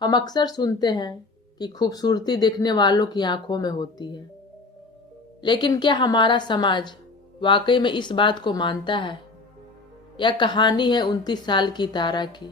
हम अक्सर सुनते हैं कि खूबसूरती देखने वालों की आंखों में होती है, लेकिन क्या हमारा समाज वाकई में इस बात को मानता है? यह कहानी है 29 साल की तारा की,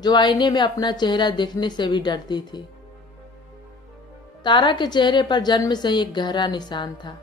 जो आईने में अपना चेहरा देखने से भी डरती थी। तारा के चेहरे पर जन्म से ही एक गहरा निशान था।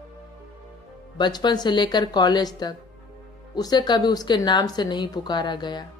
बचपन से लेकर कॉलेज तक उसे कभी उसके नाम से नहीं पुकारा गया।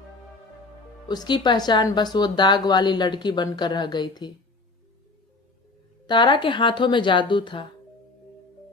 उसकी पहचान बस वो दाग वाली लड़की बनकर रह गई थी। तारा के हाथों में जादू था।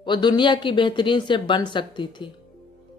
वो दुनिया की बेहतरीन से बन सकती थी,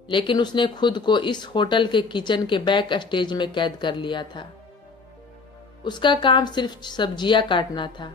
लेकिन उसने खुद को इस होटल के किचन के बैक स्टेज में कैद कर लिया था। उसका काम सिर्फ सब्जियां काटना था,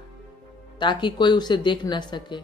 ताकि कोई उसे देख न सके।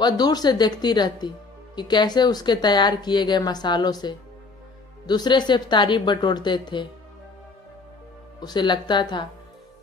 वह दूर से देखती रहती कि कैसे उसके तैयार किए गए मसालों से दूसरे शेफ तारीफ बटोरते थे। उसे लगता था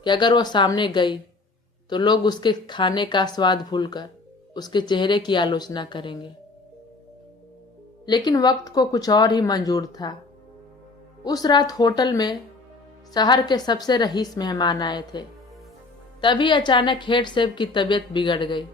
कि अगर वह सामने गई तो लोग उसके खाने का स्वाद भूलकर उसके चेहरे की आलोचना करेंगे। लेकिन वक्त को कुछ और ही मंजूर था। उस रात होटल में शहर के सबसे रईस मेहमान आए थे। तभी अचानक हेड शेफ की तबीयत बिगड़ गई।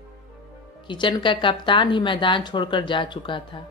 किचन का कप्तान ही मैदान छोड़कर जा चुका था।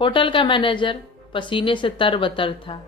होटल का मैनेजर पसीने से तरबतर था।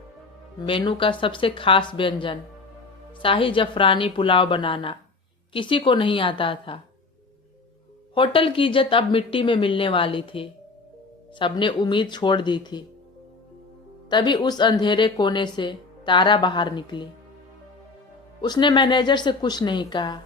मेनू का सबसे खास व्यंजन, शाही जफरानी पुलाव बनाना किसी को नहीं आता था। होटल की इज्जत अब मिट्टी में मिलने वाली थी। सबने उम्मीद छोड़ दी थी। तभी उस अंधेरे कोने से तारा बाहर निकली। उसने मैनेजर से कुछ नहीं कहा,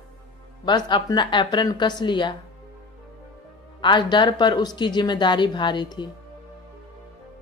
बस अपना एप्रन कस लिया। आज डर पर उसकी जिम्मेदारी भारी थी।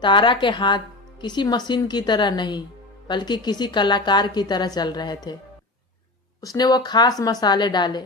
तारा के हाथ किसी मशीन की तरह नहीं, बल्कि किसी कलाकार की तरह चल रहे थे। उसने वो खास मसाले डाले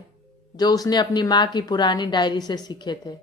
जो उसने अपनी माँ की पुरानी डायरी से सीखे थे।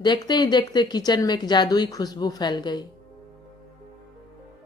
देखते ही देखते किचन में एक जादुई खुशबू फैल गई।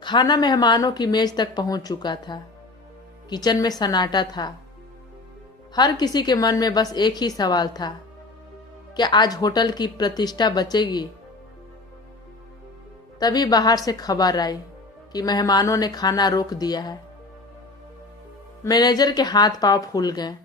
खाना मेहमानों की मेज तक पहुंच चुका था। किचन में सन्नाटा था। हर किसी के मन में बस एक ही सवाल था, क्या आज होटल की प्रतिष्ठा बचेगी? तभी बाहर से खबर आई कि मेहमानों ने खाना रोक दिया है। मैनेजर के हाथ पांव फूल गए।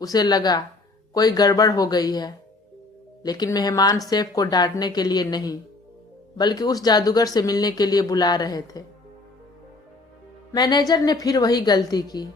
उसे लगा कोई गड़बड़ हो गई है, लेकिन मेहमान शेफ को डांटने के लिए नहीं, बल्कि उस जादूगर से मिलने के लिए बुला रहे थे। मैनेजर ने फिर वही गलती की।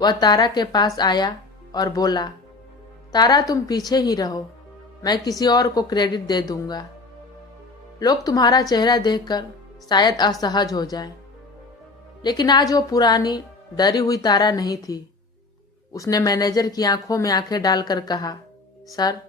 वह तारा के पास आया और बोला, तारा तुम पीछे ही रहो, मैं किसी और को क्रेडिट दे दूंगा। लोग तुम्हारा चेहरा देखकर शायद असहज हो जाएं। लेकिन आज वो पुरानी डरी हुई तारा नहीं थी। उसने मैनेजर की आंखों में आंखें डालकर कहा, सर,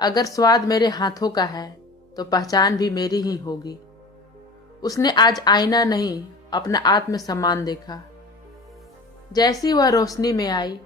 अगर स्वाद मेरे हाथों का है तो पहचान भी मेरी ही होगी। उसने आज आईना नहीं, अपना आत्मसम्मान देखा। जैसी वह रोशनी में आई,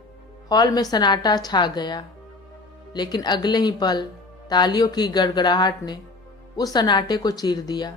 हॉल में सन्नाटा छा गया। लेकिन अगले ही पल तालियों की गड़गड़ाहट ने उस सन्नाटे को चीर दिया।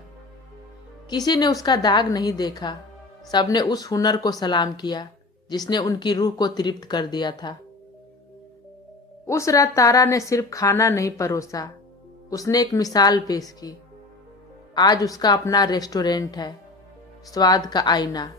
किसी ने उसका दाग नहीं देखा। सबने उस हुनर को सलाम किया जिसने उनकी रूह को तृप्त कर दिया था। उस रात तारा ने सिर्फ खाना नहीं परोसा, उसने एक मिसाल पेश की। आज उसका अपना रेस्टोरेंट है, स्वाद का आईना।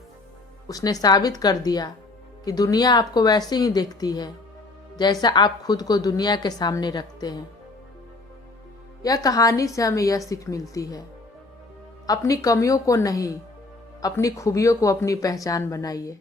उसने साबित कर दिया कि दुनिया आपको वैसे ही देखती है जैसा आप खुद को दुनिया के सामने रखते हैं। यह कहानी से हमें यह सीख मिलती है, अपनी कमियों को नहीं, अपनी खूबियों को अपनी पहचान बनाइए।